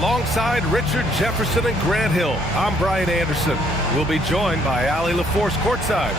Alongside Richard Jefferson and Grant Hill, I'm Brian Anderson. We'll be joined by Allie LaForce courtside.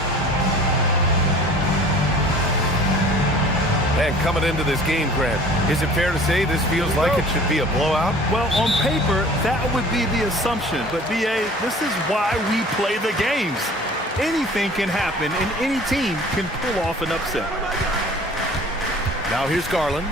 And coming into this game, Grant, is it fair to say this feels like it should be a blowout? Well, on paper, that would be the assumption. But, B.A., this is why we play the games. Anything can happen, and any team can pull off an upset. Now here's Garland.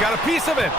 Got a piece of it.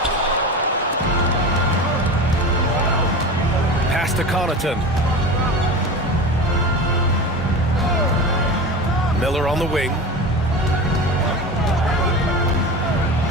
Pass to Connaughton. Miller on the wing.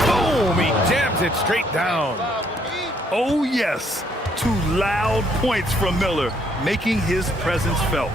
Boom! He jams it straight down. Oh, yes. 2 loud points from Miller, making his presence felt.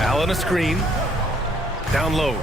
Allen a screen. Down low.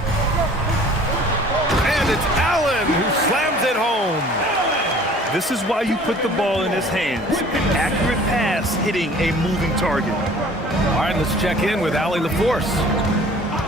And it's Allen who slams it home. This is why you put the ball in his hands. An accurate pass hitting a moving target. All right, let's check in with Allie LaForce.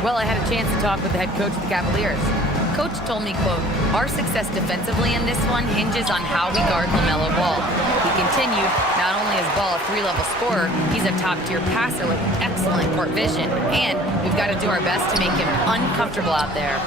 Well, I had a chance to talk with the head coach of the Cavaliers. Coach told me, quote, "Our success defensively in this one hinges on how we guard LaMelo Ball." He continued, not only is Ball a 3-level scorer, he's a top-tier passer with excellent court vision. And we've got to do our best to make him uncomfortable out there.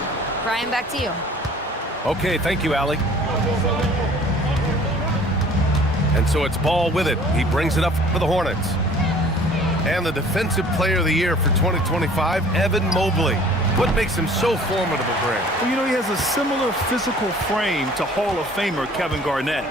Brian, back to you. Okay, thank you, Allie. And so it's Ball with it. He brings it up for the Hornets. And the Defensive Player of the Year for 2025, Evan Mobley. What makes him so formidable, Grant? Well, you know, he has a similar physical frame to Hall of Famer Kevin Garnett.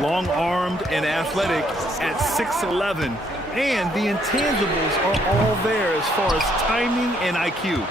Long-armed and athletic at 6'11", and the intangibles are all there as far as timing and IQ.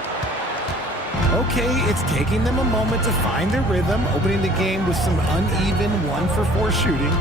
Okay, it's taking them a moment to find their rhythm, opening the game with some uneven 1-for-4 shooting.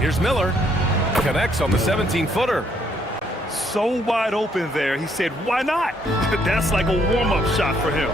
Here's Miller. Connects on the 17-footer. So wide open there, he said, why not? That's like a warm-up shot for him.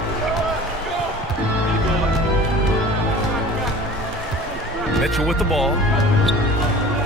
Mitchell with the ball.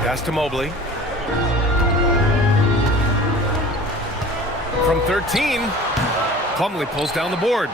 Pass to Mobley. From 13, Plumlee pulls down the board.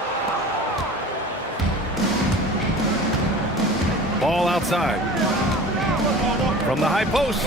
Ball outside. From the high post.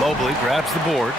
Mobley grabs the board.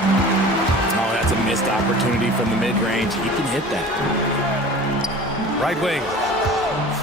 Oh, that's a missed opportunity from the mid-range. He can hit that. Right wing.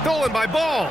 Stolen by Ball.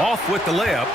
Off with the layup.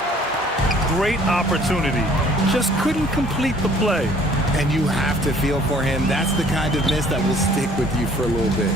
Great opportunity. Just couldn't complete the play. And you have to feel for him. That's the kind of miss that will stick with you for a little bit.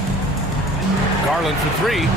Garland for 3.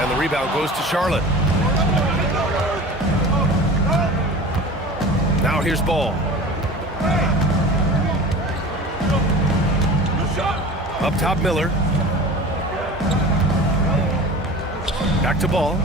And the rebound goes to Charlotte. Now here's Ball. Up top, Miller. Back to Ball.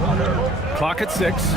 Clock at 6.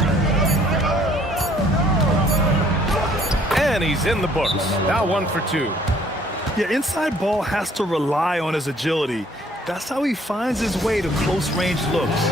And he's in the books. Now 1 for 2. Yeah, inside Ball has to rely on his agility. That's how he finds his way to close-range looks.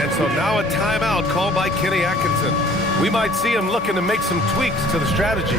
And so now a timeout called by Kenny Atkinson. We might see him looking to make some tweaks to the strategy.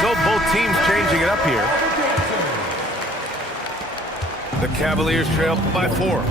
So both teams changing it up here. The Cavaliers trail by 4.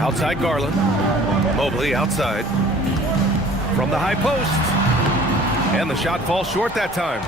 Outside Garland. Mobley outside. From the high post. And the shot falls short that time.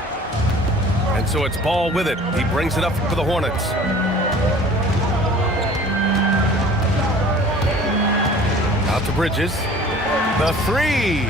And so it's Ball with it. He brings it up for the Hornets. Out to Bridges. The 3.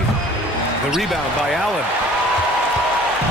The rebound by Allen.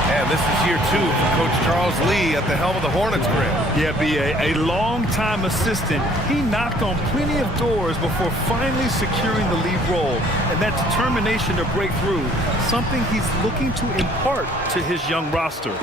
And this is year 2 for Coach Charles Lee at the helm of the Hornets, Grant. Yeah, B.A., a long-time assistant. He knocked on plenty of doors before finally securing the lead role. And that determination to break through, something he's looking to impart to his young roster.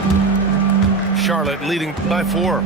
Charlotte leading by 4.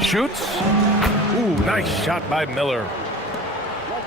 Shoots. Ooh, nice shot by Miller.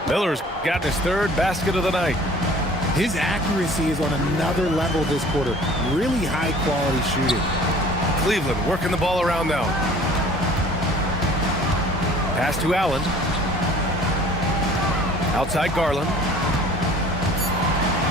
Miller's gotten his 3rd basket of the night. His accuracy is on another level this quarter. Really high-quality shooting. Cleveland working the ball around now. Pass to Allen. Outside Garland.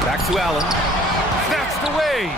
Back to Allen. Snatched away.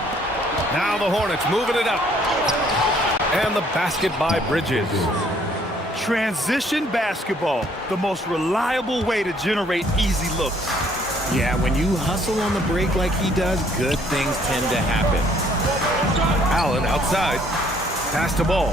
Now the Hornets moving it up. And the basket by Bridges. Transition basketball, the most reliable way to generate easy looks. Yeah, when you hustle on the break like he does, good things tend to happen. Allen outside. Pass to Ball.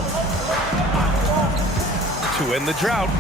To end the drought.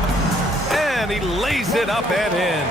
And he lays it up and in.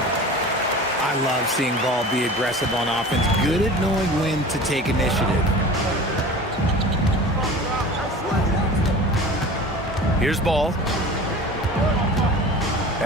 I love seeing Ball be aggressive on offense, good at knowing when to take initiative. Here's Ball.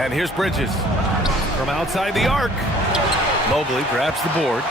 And here's Bridges. From outside the arc. Mobley grabs the board.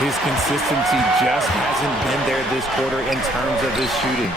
His consistency just hasn't been there this quarter in terms of his shooting.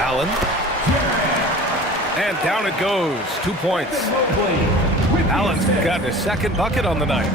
Allen. And down it goes. 2 points. Allen's gotten his second bucket on the night.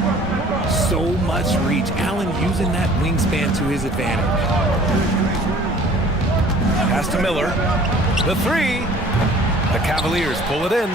So much reach. Allen using that wingspan to his advantage. Pass to Miller. The three. The Cavaliers pull it in.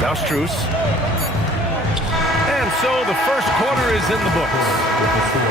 Now Strus. And so the first quarter is in the books.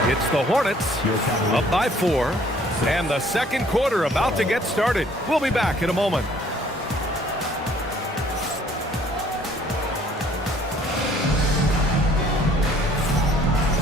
It's the Hornets up by 4. And the second quarter about to get started. We'll be back in a moment.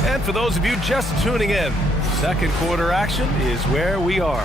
And for those of you just tuning in, second quarter action is where we are.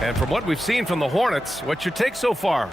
And from what we've seen from the Hornets, what's your take so far?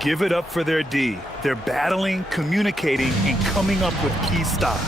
Give it up for their D. They're battling, communicating, and coming up with key stops.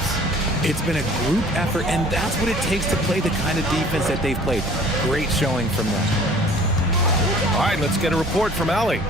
It's been a group effort, and that's what it takes to play the kind of defense that they've played. Great showing from them. All right, let's get a report from Allie.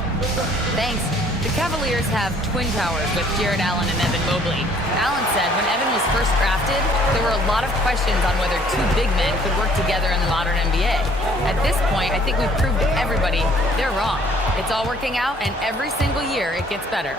Thanks. The Cavaliers have twin towers with Jared Allen and Evan Mobley. Allen said when Evan was first drafted, there were a lot of questions on whether two big men could work together in the modern NBA. At this point, I think we've proved to everybody they're wrong. It's all working out, and every single year it gets better.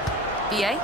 BA?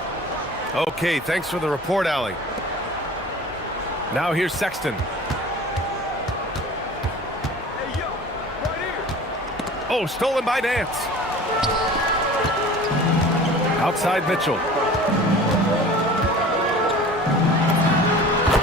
Okay, thanks for the report, Allie. Now here's Sexton. Oh, stolen by Nance. Outside Mitchell.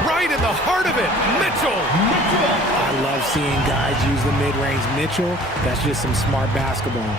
Right in the heart of it, Mitchell. I love seeing guys use the mid-range. Mitchell, that's just some smart basketball.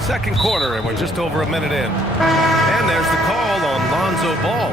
Second quarter, and we're just over a minute in. And there's the call on Lonzo Ball.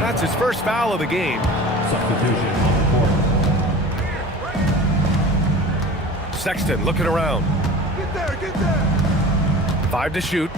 That's his first foul of the game. Substitution on the court. Sexton looking around. Get there. 5 to shoot.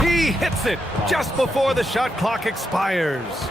He hits it just before the shot clock expires.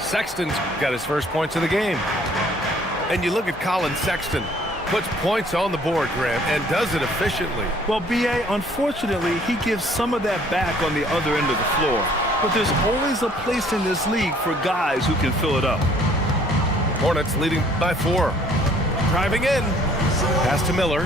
Sexton's got his first points of the game. And you look at Colin Sexton, puts points on the board, Grant, and does it efficiently. Well, BA, unfortunately, he gives some of that back on the other end of the floor. But there's always a place in this league for guys who can fill it up. Hornets leading by 4. Driving in. Pass to Miller.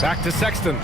Back to Sexton.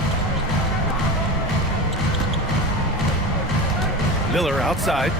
Miller outside.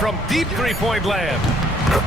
From deep three-point land.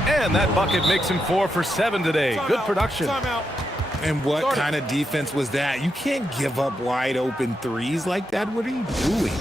And that bucket makes him 4 for 7 today. Good production. And what kind of defense was that? You can't give up wide open threes like that. What are you doing?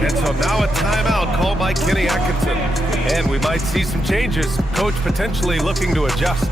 And so now a timeout called by Kenny Atkinson. And we might see some changes. Coach potentially looking to adjust.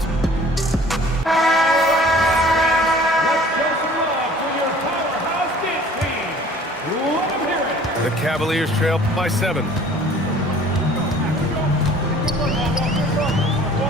The Cavaliers trail by 7.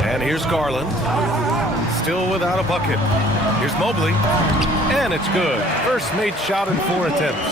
And here's Garland. Still without a bucket. Here's Mobley. And it's good. First made shot in 4 attempts.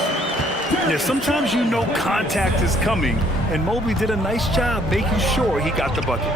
Yeah, sometimes you know contact is coming, and Mobley did a nice job making sure he got the bucket.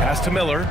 Pass to Miller.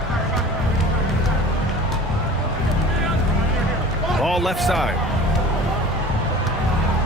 Ball left side.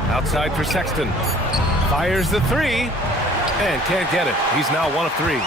Outside for Sexton. Fires the 3 and can't get it. He's now 1 of 3.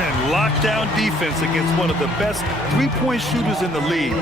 And lockdown defense against one of the best three-point shooters in the league.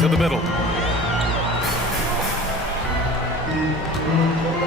To the middle.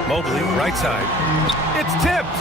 Mobley, right side. It's tipped.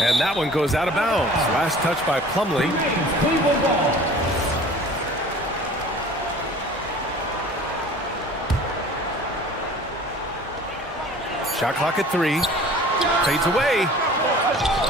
And that one goes out of bounds. Last touch by Plumlee. Shot clock at 3. Fades away.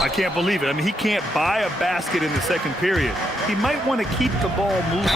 I can't believe it. I mean, he can't buy a basket in the second period. He might want to keep the ball moving.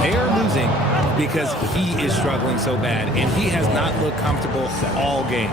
They are losing because he is struggling so bad, and he has not looked comfortable all game.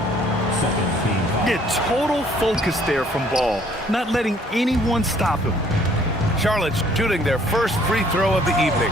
Yeah, total focus there from Ball, not letting anyone stop him. Charlotte shooting their first free throw of the evening.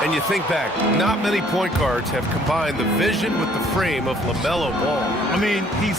And you think back, not many point guards have combined the vision with the frame of LaMelo Ball. I mean, he's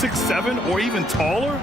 6'7" or even taller.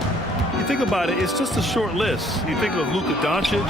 You think about it, it's just a short list. You think of Luka Doncic,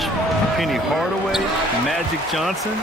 Penny Hardaway, Magic Johnson.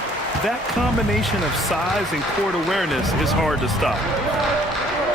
That combination of size and court awareness is hard to stop.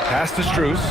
Pass to Strus.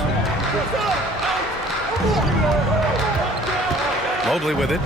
Mobley with it.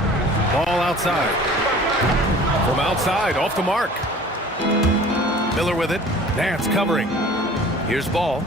Ball outside. From outside, off the mark. Miller with it. Nance covering. Here's Ball.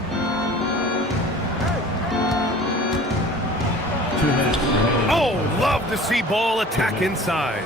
2 minutes remaining. Oh, love to see Ball attack inside.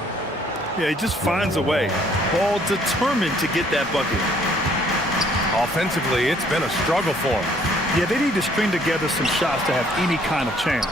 Yeah, he just finds a way. Ball determined to get that bucket. Offensively, it's been a struggle for him. Yeah, they need to string together some shots to have any kind of chance.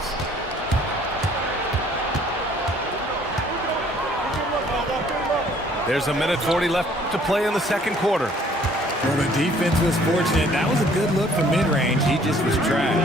There's a minute 40 left to play in the second quarter. Well, the defense was fortunate. That was a good look from mid-range. He just was trash.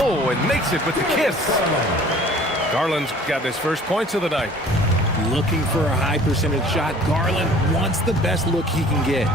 Oh, and makes it with the kiss. Garland's got his first points of the night. Looking for a high percentage shot. Garland wants the best look he can get.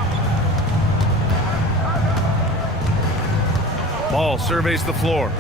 Ball surveys the floor.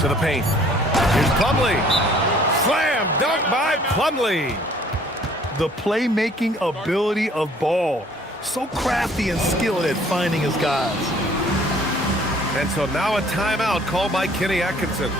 To the paint. Here's Plumlee. Slam dunk by Plumlee. The playmaking ability of Ball. So crafty and skilled at finding his guys. And so now a timeout called by Kenny Atkinson.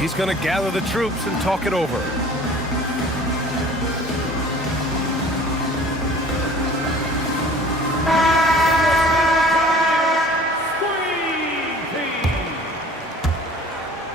He's going to gather the troops and talk it over.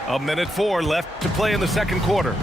A minute 4 left to play in the second quarter.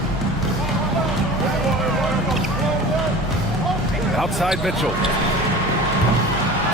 Outside Mitchell.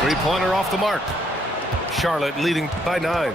Three-pointer off the mark. Charlotte leading by 9.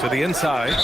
To the inside.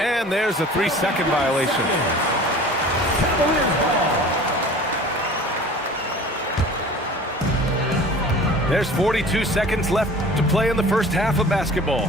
And there's a 3-second violation. There's 42 seconds left to play in the first half of basketball.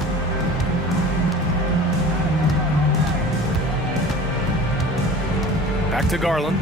Back to Garland.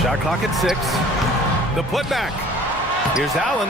Shot clock at 6. The putback. Here's Allen.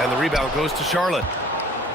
And the rebound goes to Charlotte.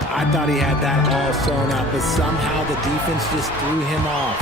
I thought he had that all sewn up, but somehow the defense just threw him off.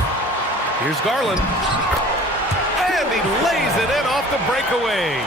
Here's Garland. And he lays it in off the breakaway.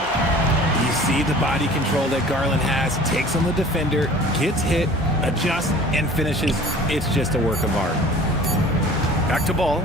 You see the body control that Garland has, takes on the defender, gets hit, adjusts, and finishes. It's just a work of art. Back to Ball.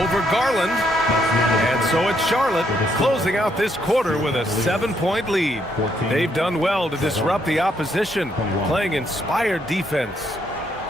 Over Garland. And so it's Charlotte closing out this quarter with a 7-point lead. They've done well to disrupt the opposition, playing inspired defense.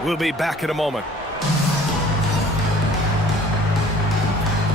We'll be back in a moment.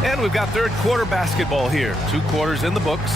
And we've got third quarter basketball here. 2 quarters in the books.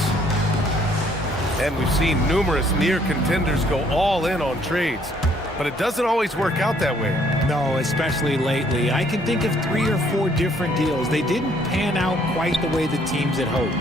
And we've seen numerous near contenders go all in on trades. But it doesn't always work out that way. No, especially lately. I can think of 3 or 4 different deals. They didn't pan out quite the way the teams had hoped.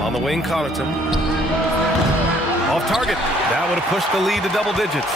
On the wing, Connaughton. Off target. That would have pushed the lead to double digits.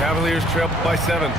Cavaliers trail by 7.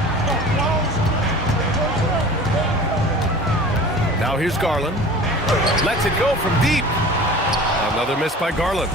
Now here's Garland. Lets it go from deep. Another miss by Garland.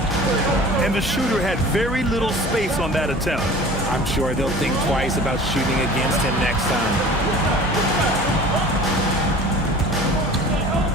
And the shooter had very little space on that attempt. I'm sure they'll think twice about shooting against him next time.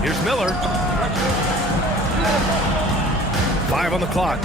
Here's Miller. 5 on the clock.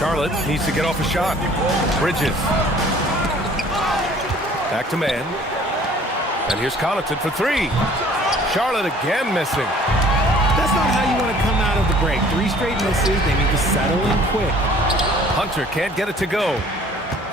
Charlotte needs to get off a shot. Bridges. Back to man. And here's Connaughton for three. Charlotte again missing. That's not how you want to come out of the break. 3 straight misses. They need to settle in quick. Hunter can't get it to go.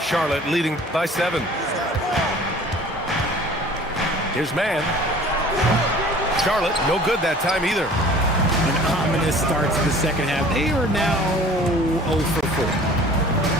Charlotte leading by 7. Here's man. Charlotte, no good that time either. An ominous start to the second half. They are now 0 for 4.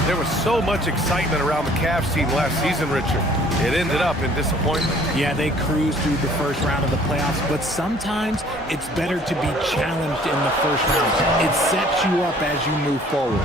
There was so much excitement around the Cavs team last season, Richard. It ended up in disappointment. Yeah, they cruised through the first round of the playoffs, but sometimes it's better to be challenged in the first round. It sets you up as you move forward.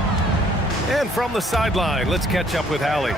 And from the sideline, let's catch up with Hallie.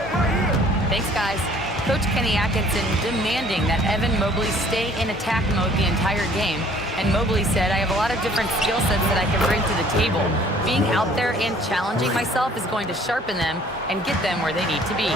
Thanks, guys. Coach Kenny Atkinson demanding that Evan Mobley stay in attack mode the entire game. And Mobley said, I have a lot of different skill sets that I can bring to the table. Being out there and challenging myself is going to sharpen them and get them where they need to be.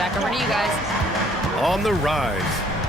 Back over to you guys. On the rise.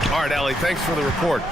All right, Allie, thanks for the report.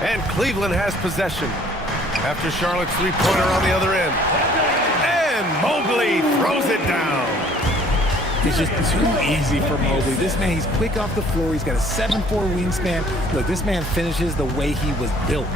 And Cleveland has possession after Charlotte's three-pointer on the other end. And Mobley throws it down. It's just too easy for Mobley. This man, he's quick off the floor. He's got a 7'4" wingspan. Look, this man finishes the way he was built.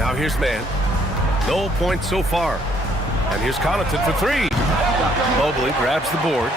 Now here's man. No points so far. And here's Connaughton for three. Mobley grabs the board.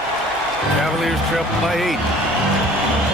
Cavaliers trail by 8.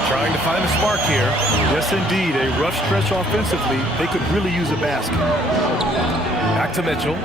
Trying to find a spark here. Yes, indeed. A rough stretch offensively. They could really use a basket. Back to Mitchell.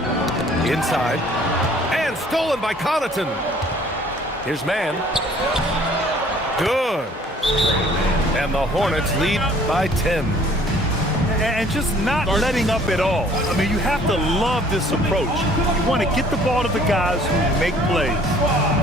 Inside. And stolen by Connaughton. Here's man. Good. And the Hornets lead by 10. And just not letting up at all. I mean, you have to love this approach. You want to get the ball to the guys who make plays.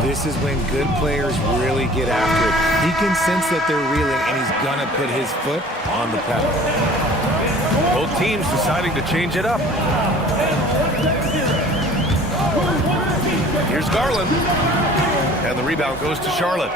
This is when good players really get after it. He can sense that they're reeling, and he's going to put his foot on the pedal. Both teams deciding to change it up. Here's Garland. And the rebound goes to Charlotte.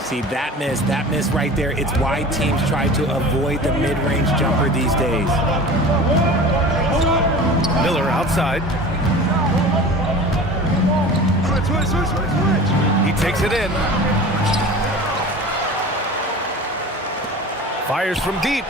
See, that miss right there, it's why teams try to avoid the mid-range jumper these days. Miller outside. He takes it in. Fires from deep.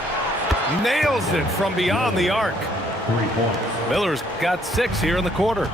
Nails it from beyond the arc. 3 points. Miller's got 6 here in the quarter.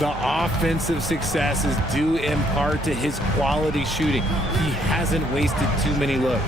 The offensive successes due in part to his quality shooting. He hasn't wasted too many looks.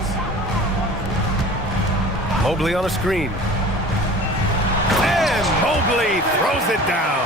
Mobley on a screen. And Mobley throws it down.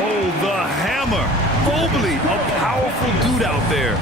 Oh, the hammer. Mobley, a powerful dude out there.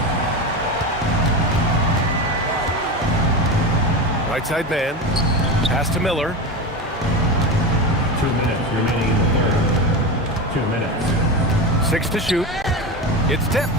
Right side man. Pass to Miller. 2 minutes remaining in the third. 2 minutes. 6 to shoot. It's tipped.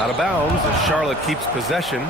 Out of bounds as Charlotte keeps possession.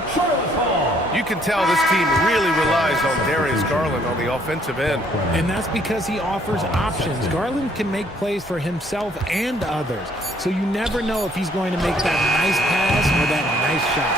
You can tell this team really relies on Darius Garland on the offensive end. And that's because he offers options. Garland can make plays for himself and others. So you never know if he's going to make that nice pass or that nice shot.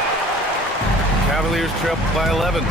Cavaliers trail by 11.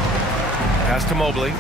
Pass to Mobley.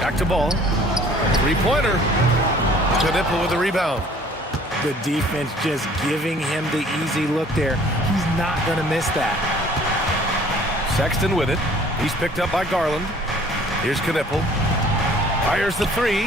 Back to Ball. Three-pointer. Knipple with the rebound. The defense just giving him the easy look there. He's not going to miss that. Sexton with it. He's picked up by Garland. Here's Knipple. Fires the three.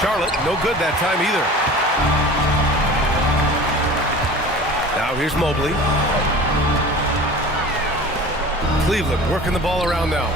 Charlotte, no good that time either. Now here's Mobley. Cleveland working the ball around now.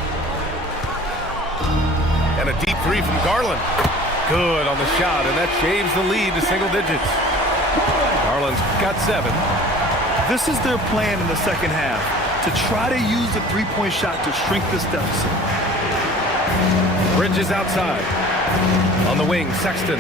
And a deep three from Garland. Good on the shot, and that shaves the lead to single digits. Garland's got 7. This is their plan in the second half, to try to use the three-point shot to shrink this deficit. Bridges outside. On the wing, Sexton.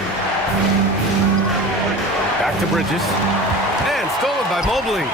Back to Bridges. And stolen by Mobley.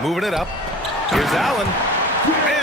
Moving it up. Here's Allen.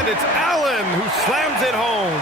And it's Allen who slams it home.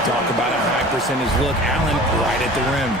Talk about a high percentage look. Allen right at the rim.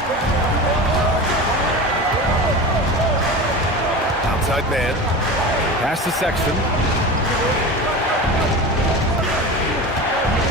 Outside man. Pass to Sexton.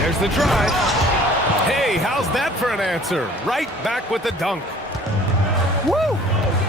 There's the drive. Hey, how's that for an answer? Right back with the dunk. Woo!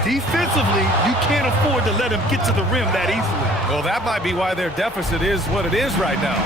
Defensively, you can't afford to let him get to the rim that easily. Well, that might be why their deficit is what it is right now.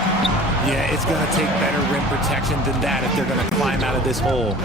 Yeah, it's going to take better rim protection than that if they're going to climb out of this hole.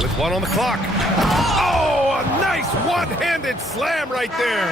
With 1 on the clock. Oh, a nice one-handed slam right there.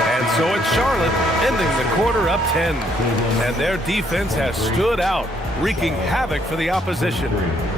And so it's Charlotte ending the quarter up 10. And their defense has stood out, wreaking havoc for the opposition.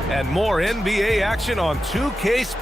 And more NBA action on 2K.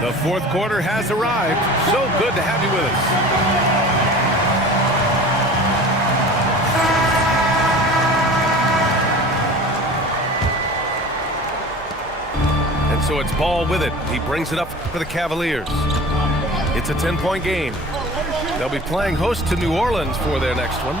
The fourth quarter has arrived. So good to have you with us. So it's Ball with it. He brings it up for the Cavaliers. It's a 10-point game. They'll be playing host to New Orleans for their next one.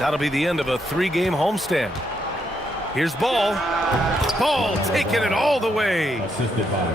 That'll be the end of a 3-game homestand. Here's Ball. Ball taking it all the way. Assisted by.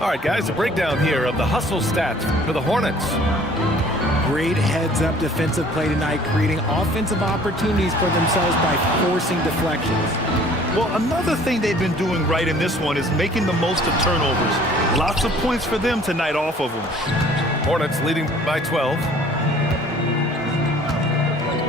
All right, guys, a breakdown here of the hustle stats for the Hornets. Great heads-up defensive play tonight, creating offensive opportunities for themselves by forcing deflections. Well, another thing they've been doing right in this one is making the most of turnovers. Lots of points for them tonight off of them. Hornets leading by 12.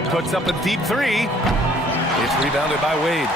Puts up a deep 3. It's rebounded by Wade.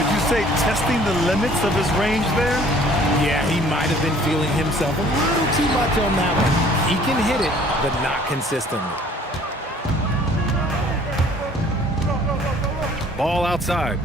Would you say testing the limits of his range there? Yeah, he might have been feeling himself a little too much on that one. He can hit it, but not consistently. Ball outside.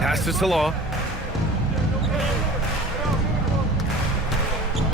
Pass to Salah.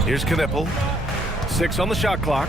Here's Knipple. 6 on the shot clock.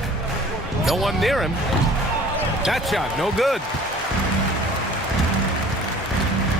No one near him. That shot, no good.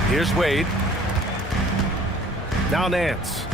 Here's Wade. Now Nance.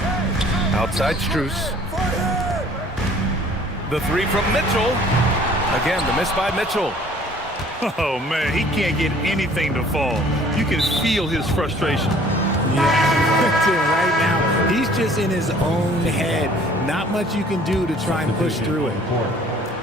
Outside Strus. The 3 from Mitchell. Again, the miss by Mitchell. Oh, man, he can't get anything to fall. You can feel his frustration. Yeah, right now, he's just in his own head. Not much you can do to try and push through it.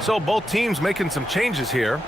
So both teams making some changes here.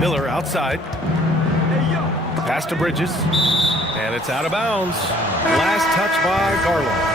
Miller outside. Pass to Bridges. And it's out of bounds. Last touch by Garland.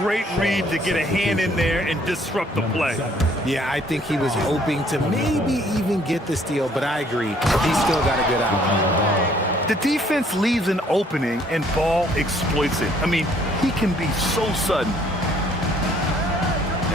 Great read to get a hand in there and disrupt the play. Yeah, I think he was hoping to maybe even get the steal, but I agree. He's still got a good outcome. The defense leaves an opening and Ball exploits it. I mean, he can be so sudden.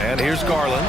And here's Garland.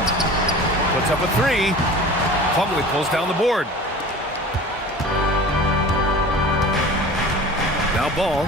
Puts up a 3. Plumlee pulls down the board. Now Ball.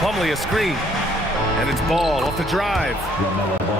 Plumlee a screen. And it's Ball off the drive.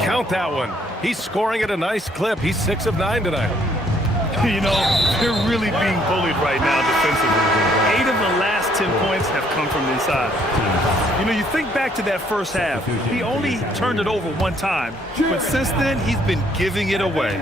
Count that one. He's scoring at a nice clip. He's 6 of 9 tonight. You know, they're really being bullied right now defensively. 8 of the last 10 points have come from inside. You know, you think back to that first half. He only turned it over 1 time. But since then, he's been giving it away.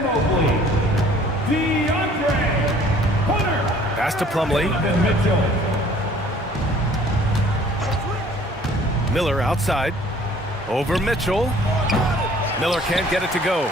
Pass to Plumlee. Miller outside. Over Mitchell. Miller can't get it to go.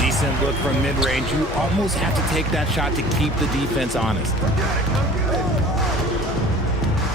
Decent look from mid-range. You almost have to take that shot to keep the defense honest.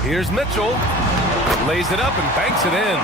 Here's Mitchell. Lays it up and banks it in.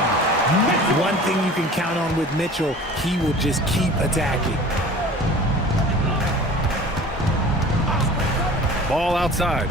One thing you can count on with Mitchell, he will just keep attacking. Ball outside.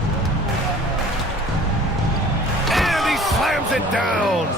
And he slams it down.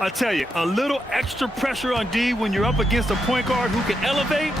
I tell you, a little extra pressure on D when you're up against a point guard who can elevate.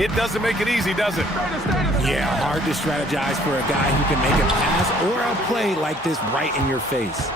It doesn't make it easy, does it? Yeah, hard to strategize for a guy who can make a pass or a play like this right in your face.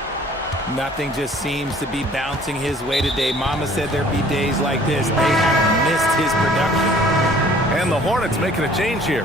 Nothing just seems to be bouncing his way today. Mama said there'd be days like this. They have missed his production. And the Hornets making a change here.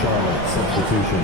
Charlotte substitution.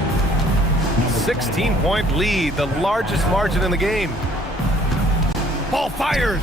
16-point lead, the largest margin in the game. Ball fires.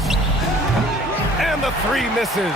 And the 3 misses.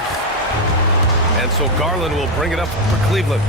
And so Garland will bring it up for Cleveland.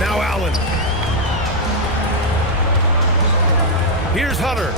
Now Allen. Here's Hunter.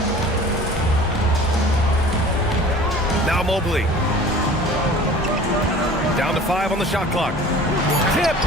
Now Mobley. Down to 5 on the shot clock. Tipped.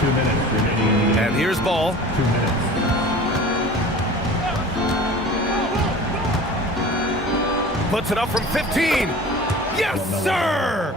2 minutes remaining in the game. And here's Ball. 2 minutes. Puts it up from 15. Yes, sir!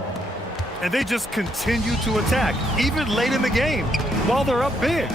And they just continue to attack, even late in the game, while they're up big.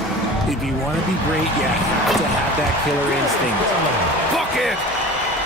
If you want to be great, you have to have that killer instinct. Bucket!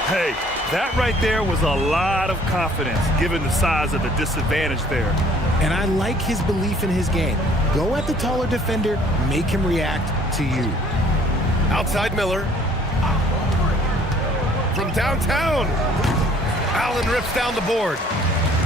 Hey, that right there was a lot of confidence, given the size of the disadvantage there. And I like his belief in his game. Go at the taller defender, make him react to you. Outside Miller. From downtown. Allen rips down the board.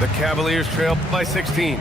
The Cavaliers trail by 16.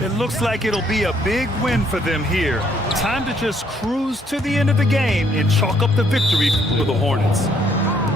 It looks like it'll be a big win for them here. Time to just cruise to the end of the game and chalk up the victory for the Hornets.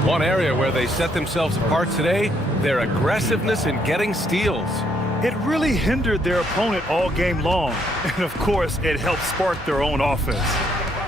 One area where they set themselves apart today, their aggressiveness in getting steals. It really hindered their opponent all game long. And of course, it helped spark their own offense.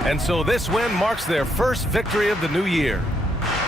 And so this win marks their first victory of the new year.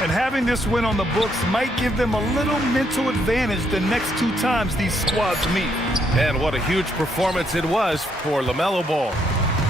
And having this win on the books might give them a little mental advantage the next 2 times these squads meet. And what a huge performance it was for LaMelo Ball.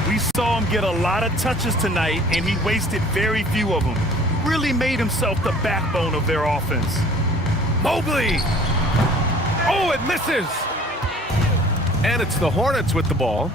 We saw him get a lot of touches tonight, and he wasted very few of them. Really made himself the backbone of their offense. Mobley! Oh, it misses! And it's the Hornets with the ball.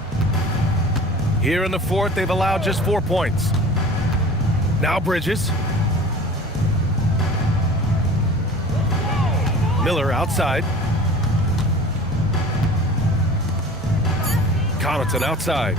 Here in the fourth, they've allowed just 4 points. Now Bridges. Miller outside. Connaughton outside.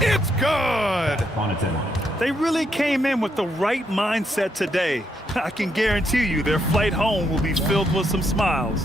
It's good! Connaughton. They really came in with the right mindset today. I can guarantee you their flight home will be filled with some smiles.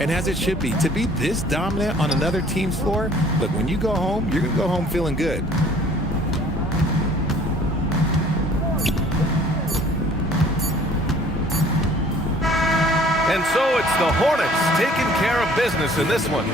And as it should be, to be this dominant on another team's floor, look, when you go home, you're going to go home feeling good. And so it's the Hornets taking care of business in this one.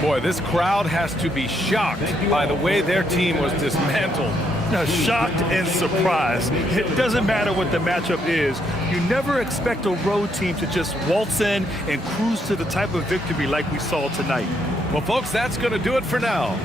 Boy, this crowd has to be shocked by the way their team was dismantled. Now, shocked and surprised. It doesn't matter what the matchup is. You never expect a road team to just waltz in and cruise to the type of victory like we saw tonight. Well, folks, that's going to do it for now.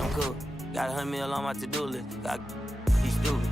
I'm cool. Got $100 million on my to-do list. He's stupid.